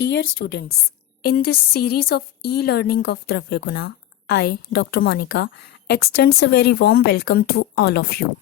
Dear students, in this series of e-learning of Dravyaguna, I, Dr. Monica, extends a very warm welcome to all of you.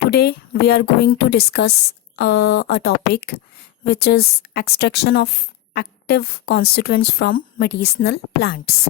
Today, we are going to discuss a topic which is extraction of active constituents from medicinal plants.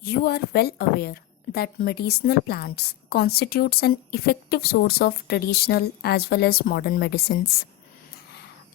You are well aware that medicinal plants constitutes an effective source of traditional as well as modern medicines.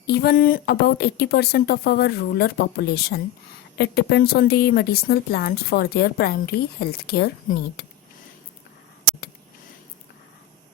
Even about 80% of our rural population, it depends on the medicinal plants for their primary healthcare need.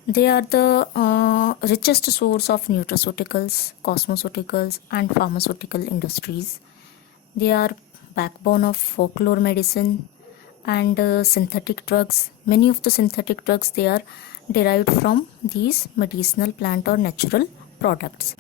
They are the richest source of nutraceuticals, cosmeceuticals, and pharmaceutical industries. They are backbone of folklore medicine and synthetic drugs. Many of the synthetic drugs they are derived from these medicinal plant or natural products.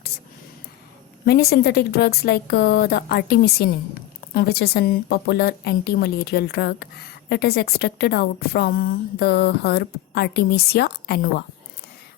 Many synthetic drugs like the artemisinin, which is a popular anti-malarial drug, it is extracted out from the herb Artemisia annua.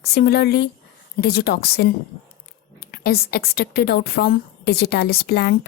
Similarly, digitoxin is extracted out from digitalis plant.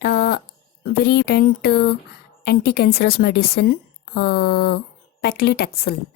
Very potent anti-cancerous medicine, paclitaxel,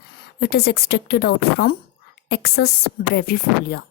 it is extracted out from Taxus brevifolia.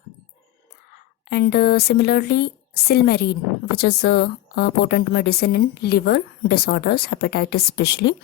And similarly, silmarine, which is a potent medicine in liver disorders, hepatitis especially,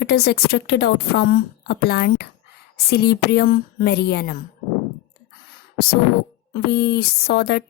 it is extracted out from a plant Celebrium marianum. So we saw that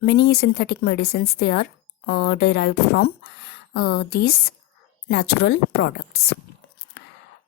many synthetic medicines they are derived from these natural products.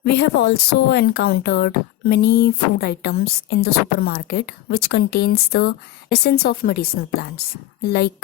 We have also encountered many food items in the supermarket which contains the essence of medicinal plants like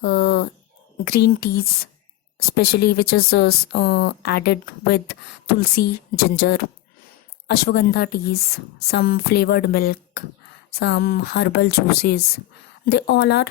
green teas, especially which is added with tulsi, ginger, ashwagandha teas, some flavored milk, some herbal juices. They all are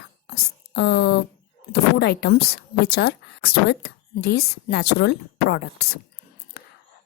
the food items which are mixed with these natural products.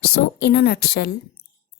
So, in a nutshell,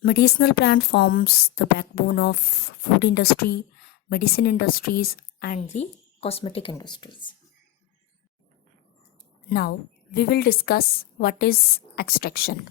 medicinal plant forms the backbone of food industry, medicine industries, and the cosmetic industries. Now, we will discuss what is extraction.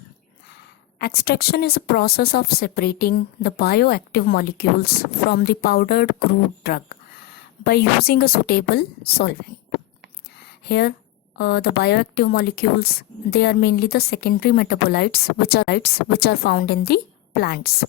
Extraction is a process of separating the bioactive molecules from the powdered crude drug by using a suitable solvent. Here, the bioactive molecules they are mainly the secondary metabolites which are found in the plants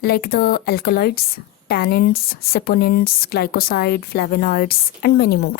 like the alkaloids, tannins, saponins, glycoside, flavonoids, and many more.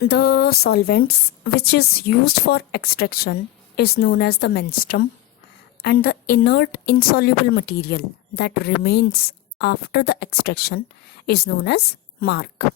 The solvents which is used for extraction is known as the menstruum, and the inert insoluble material that remains after the extraction is known as mark.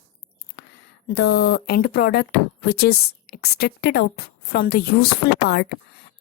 The end product which is extracted out from the useful part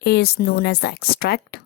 is known as the extract,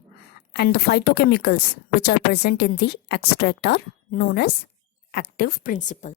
and the phytochemicals which are present in the extract are known as active principle.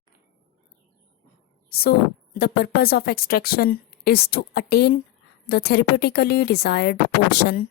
So the purpose of extraction is to attain the therapeutically desired portion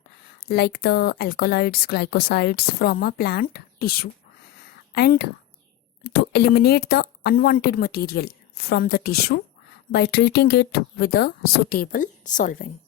like the alkaloids, glycosides from a plant tissue, and to eliminate the unwanted material from the tissue by treating it with a suitable solvent.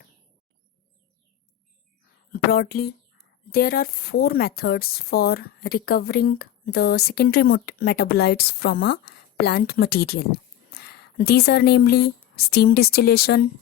Broadly, there are four methods for recovering the secondary metabolites from a plant material. These are namely steam distillation,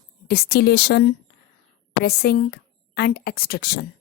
pressing, and extraction.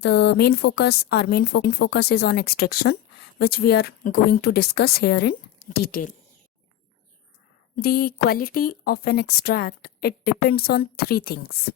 The main focus is on extraction, which we are going to discuss here in detail. The quality of an extract, it depends on three things.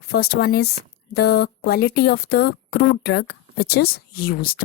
First one is the quality of the crude drug which is used.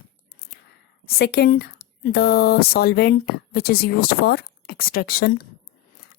Second, the solvent which is used for extraction.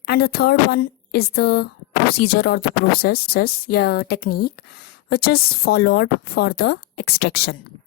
And the third one is the procedure or the process technique which is followed for the extraction.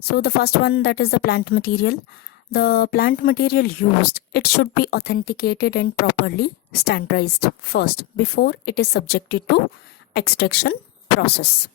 So the first one, that is the plant material. The plant material used, it should be authenticated and properly standardized first before it is subjected to extraction process.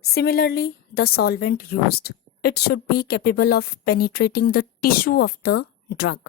Similarly, the solvent used, it should be capable of penetrating the tissue of the drug.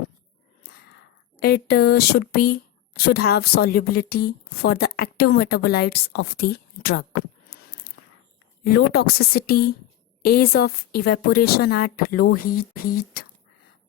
It should have solubility for the active metabolites of the drug. Low toxicity, ease of evaporation at low heat,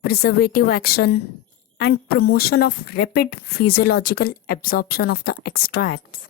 preservative action, and promotion of rapid physiological absorption of the extracts.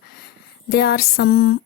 There are some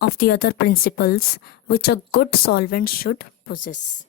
of the other principles which a good solvent should possess.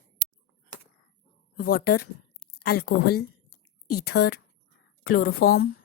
Water, alcohol, ether, chloroform,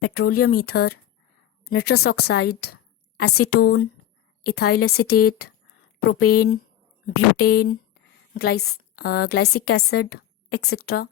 petroleum ether, nitrous oxide, acetone, ethyl acetate, propane, butane, glycic acid, etc.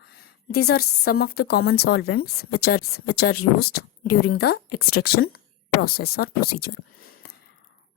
These are some of the common solvents which are used during the extraction process or procedure.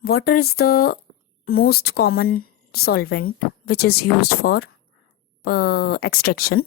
Water is the most common solvent which is used for extraction,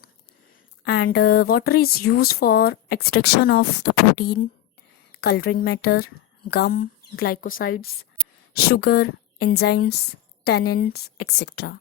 and water is used for extraction of the protein, coloring matter, gum, glycosides, sugar, enzymes, tannins, etc.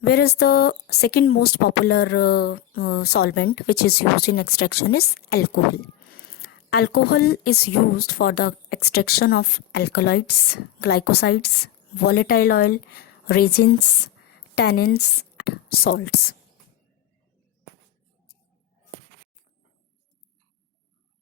Whereas the second most popular solvent which is used in extraction is alcohol. Alcohol is used for the extraction of alkaloids, glycosides, volatile oil, resins, tannins, and salts.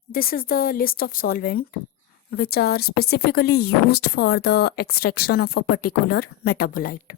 This is the list of solvents which are specifically used for the extraction of a particular metabolite.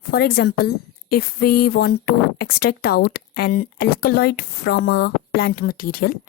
For example, if we want to extract out an alkaloid from a plant material,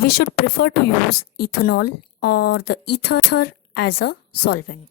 we should prefer to use ethanol or the ether as a solvent.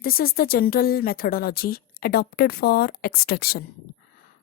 This is the general methodology adopted for extraction.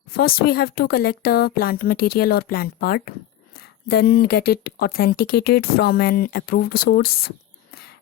First, we have to collect a plant material or plant part, then get it authenticated from an approved source.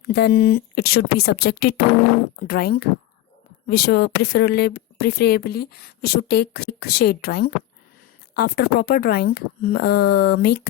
Then it should be subjected to drying. We should preferably we should take shade drying. After proper drying, make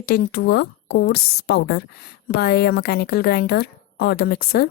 it into a coarse powder by a mechanical grinder or the mixer.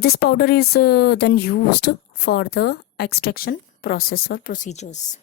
This powder is then used for the extraction process or procedures.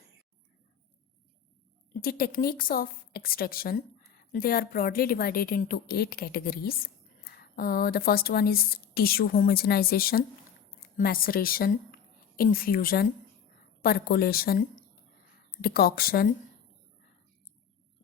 The techniques of extraction, they are broadly divided into 8 categories. The first one is tissue homogenization, maceration, infusion, percolation, decoction,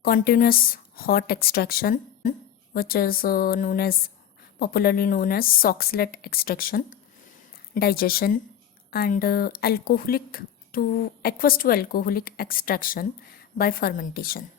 continuous hot extraction, which is popularly known as Soxhlet extraction, digestion, and aqueous to alcoholic extraction by fermentation.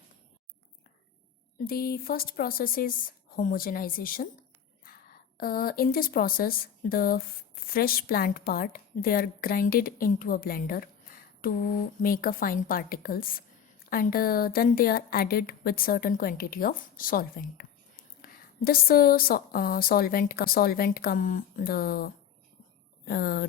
The first process is homogenization. In this process, the fresh plant part, they are grinded into a blender to make a fine particles, and then they are added with certain quantity of solvent. This solvent come the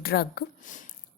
drug.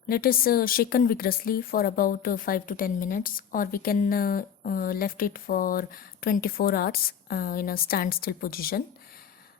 It is shaken vigorously for about 5 to 10 minutes, or we can left it for 24 hours in a standstill position.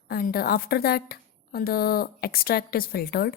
And after that, the extract is filtered,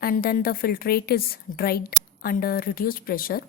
and then the filtrate is dried under reduced pressure.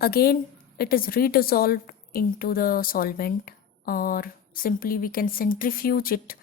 Again, it is redissolved into the solvent, or simply we can centrifuge it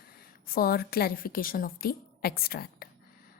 for clarification of the extract.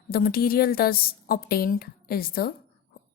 The material thus obtained is the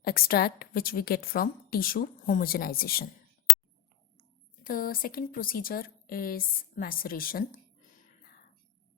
extract which we get from tissue homogenization. The second procedure is maceration.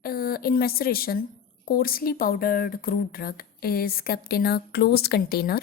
In maceration, coarsely powdered crude drug is kept in a closed container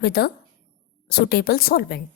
with a suitable solvent.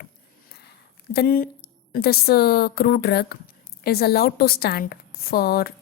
Then this crude drug is allowed to stand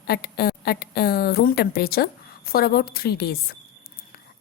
at room temperature for about 3 days.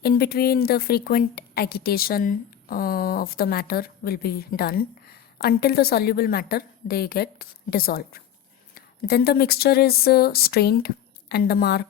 In between, the frequent agitation of the matter will be done until the soluble matter they get dissolved. Then the mixture is strained and the mark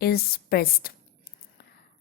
is pressed.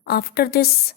After this,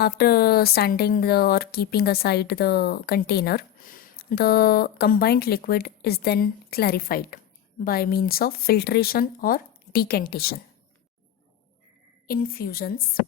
after sanding or keeping aside the container, the combined liquid is then clarified by means of filtration or decantation. Infusions.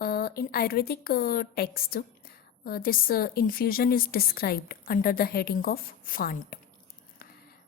In Ayurvedic text, this infusion is described under the heading of Fant.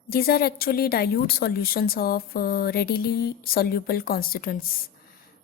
These are actually dilute solutions of readily soluble constituents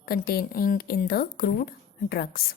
containing in the crude drugs.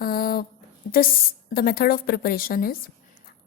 The method of preparation is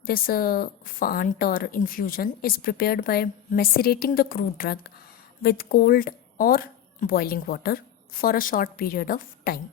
this fant or infusion is prepared by macerating the crude drug with cold or boiling water for a short period of time.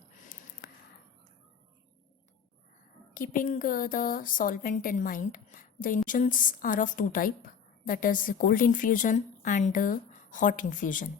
Keeping the solvent in mind, the infusions are of two types, that is cold infusion and hot infusion.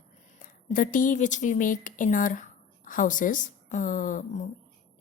The tea which we make in our houses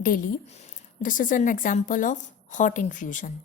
daily, this is an example of hot infusion.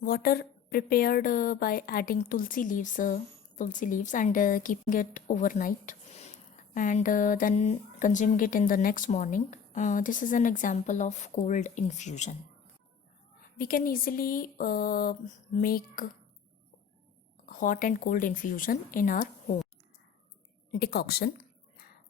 Water prepared by adding tulsi leaves and keeping it overnight and then consuming it in the next morning. This is an example of cold infusion. We can easily make hot and cold infusion in our home. Decoction.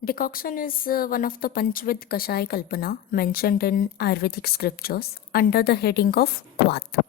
Decoction is one of the Panchvid Kashai Kalpana mentioned in Ayurvedic scriptures under the heading of Quath.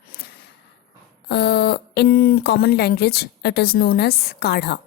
In common language, it is known as Kadha.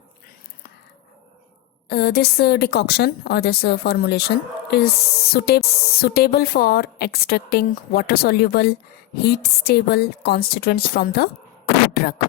This decoction or this formulation is suitable for extracting water soluble, heat stable constituents from the crude drug.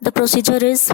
The procedure is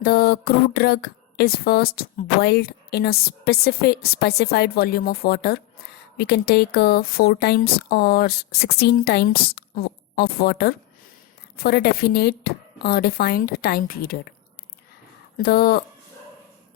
the crude drug is first boiled in a specified volume of water. We can take 4 times or 16 times of water for a defined time period. The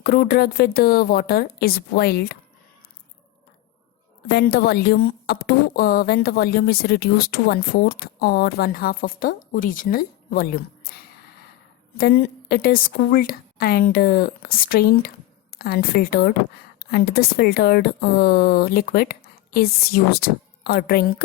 crude drug with the water is boiled when the volume is reduced to 1/4 or 1/2 of the original volume. Then it is cooled and strained and filtered, and this filtered liquid is used or drink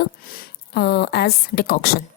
as decoction.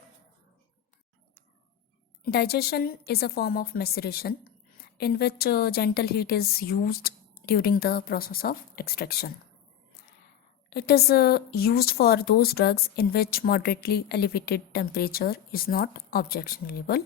Digestion is a form of maceration in which gentle heat is used during the process of extraction. It is used for those drugs in which moderately elevated temperature is not objectionable,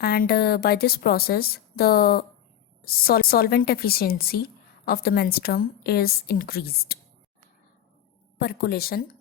and by this process the solvent efficiency of the menstruum is increased. Percolation.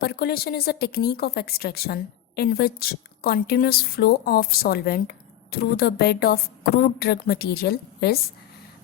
Percolation is a technique of extraction in which continuous flow of solvent through the bed of crude drug material is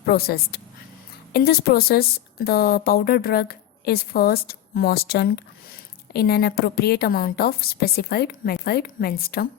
processed. In this process, the powder drug is first moistened in an appropriate amount of specified menstruum,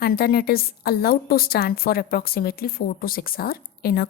and then it is allowed to stand for approximately 4 to 6 hours in a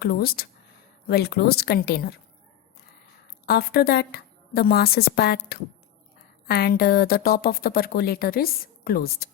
well closed container. After that, the mass is packed and the top of the percolator is closed.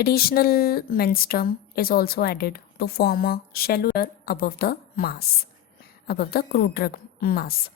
Additional menstruum is also added to form a shallow layer above the crude drug mass,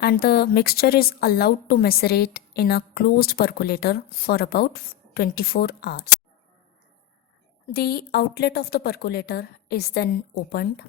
and the mixture is allowed to macerate in a closed percolator for about 24 hours. The outlet of the percolator is then opened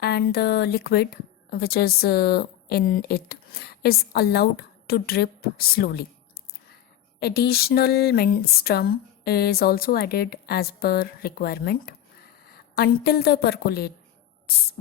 and the liquid which is in it is allowed to drip slowly. Additional menstruum is also added as per requirement until the percolates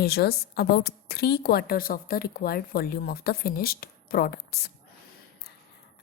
measures about 3/4 of the required volume of the finished products.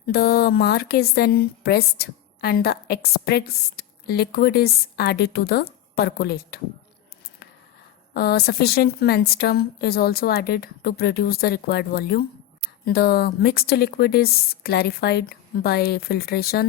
The mark is then pressed and the expressed liquid is added to the percolate. Sufficient menstruum is also added to produce the required volume. The mixed liquid is clarified by filtration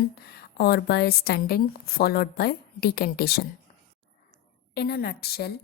or by standing, followed by decantation. In a nutshell,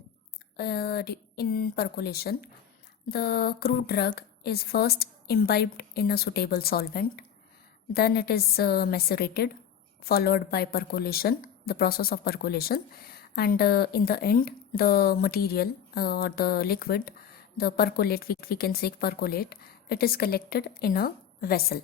in percolation, the crude drug is first imbibed in a suitable solvent, then it is macerated, followed by percolation, the process of percolation, and in the end, the material or the liquid, the percolate, we can say percolate, it is collected in a vessel.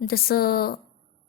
This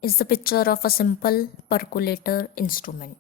is the picture of a simple percolator instrument.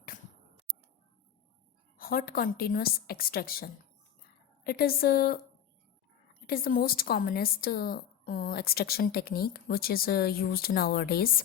Hot continuous extraction. It is the most commonest extraction technique which is used nowadays.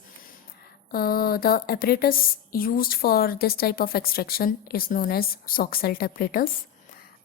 The apparatus used for this type of extraction is known as Soxhlet apparatus,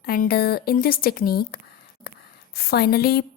and in this technique, finally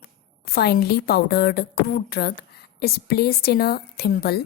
finely powdered crude drug is placed in a thimble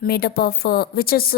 made up of which is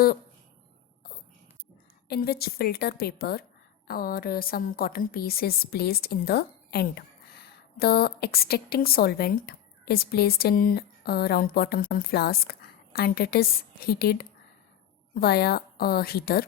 in which filter paper or some cotton piece is placed in the end. The extracting solvent is placed in a round bottom flask and it is heated via a heater,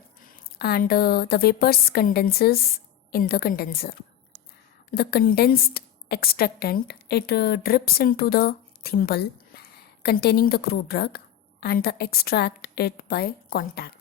and the vapors condenses in the condenser. The condensed extractant it drips into the thimble containing the crude drug and the extract it by contact.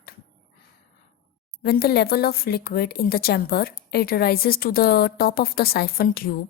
When the level of liquid in the chamber it rises to the top of the siphon tube,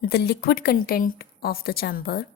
the liquid content of the chamber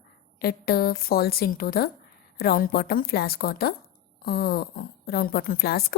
it falls into the round bottom flask or the round bottom flask.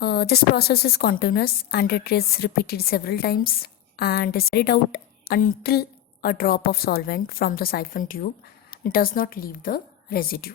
This process is continuous and it is repeated several times and is carried out until a drop of solvent from the siphon tube does not leave the residue.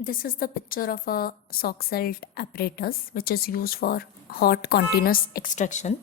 This is the picture of a Soxhlet apparatus which is used for hot continuous extraction.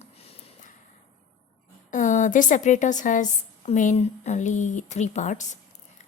This apparatus has mainly three parts.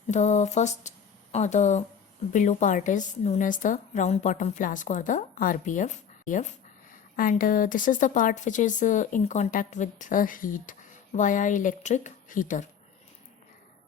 The first or the below part is known as the round bottom flask or the RBF, and this is the part which is in contact with heat via electric heater.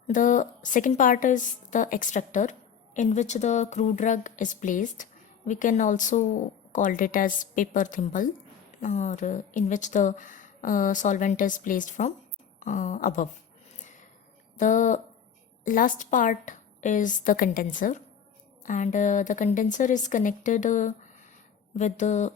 The second part is the extractor in which the crude drug is placed. We can also call it as paper thimble, or in which the solvent is placed from above. The last part is the condenser, and the condenser is connected with the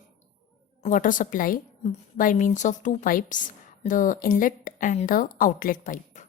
water supply by means of two pipes, the inlet and the outlet pipe.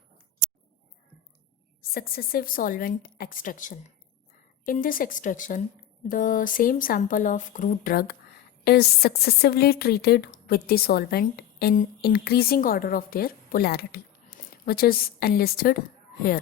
Successive solvent extraction. In this extraction, the same sample of crude drug is successively treated with the solvent in increasing order of their polarity, which is enlisted here.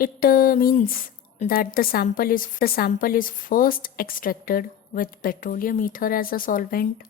It means that the sample is first extracted with petroleum ether as a solvent,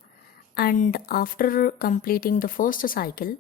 and after completing the first cycle,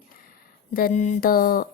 then the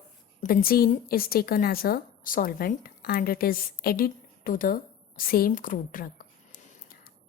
benzene is taken as a solvent and it is added to the same crude drug,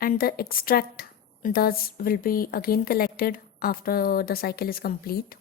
and the extract thus will be again collected after the cycle is complete.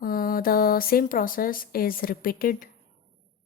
The same process is repeated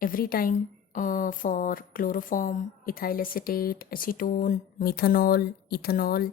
every time for chloroform, ethyl acetate, acetone, methanol, ethanol,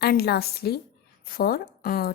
and lastly for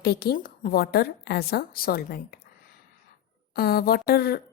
taking water as a solvent. Water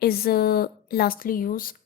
is lastly used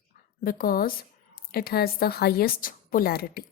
because it has the highest polarity.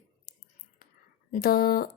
The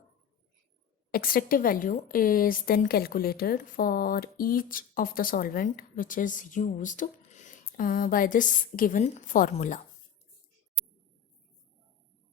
extractive value is then calculated for each of the solvent which is used by this given formula.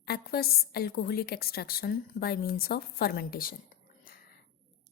Aqueous alcoholic extraction by means of fermentation.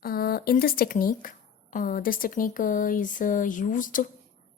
In this technique is used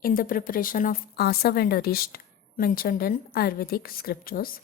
in the preparation of asav and arisht mentioned in Ayurvedic scriptures.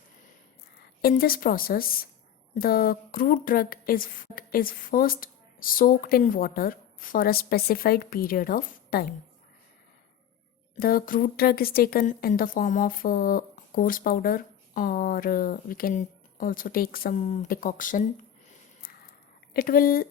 In this process, the crude drug is first soaked in water for a specified period of time. The crude drug is taken in the form of coarse powder, or we can also take some decoction. It will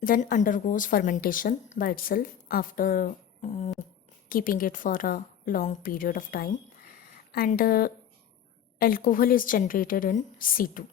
then undergoes fermentation by itself after keeping it for a long period of time, and alcohol is generated in C2.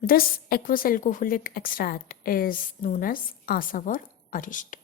This aqueous alcoholic extract is known as asav or arisht.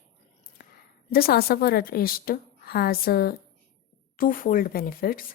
This asav or arisht has twofold benefits.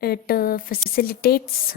It facilitates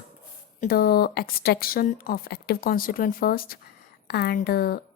the extraction of active constituent first, and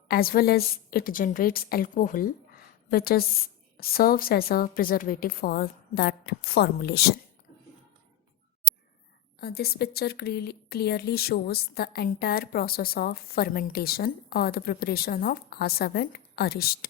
as well as it generates alcohol which is serves as a preservative for that formulation. This picture clearly shows the entire process of fermentation or the preparation of asab and arisht.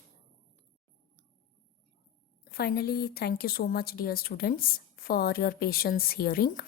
Finally, thank you so much, dear students, for your patience hearing.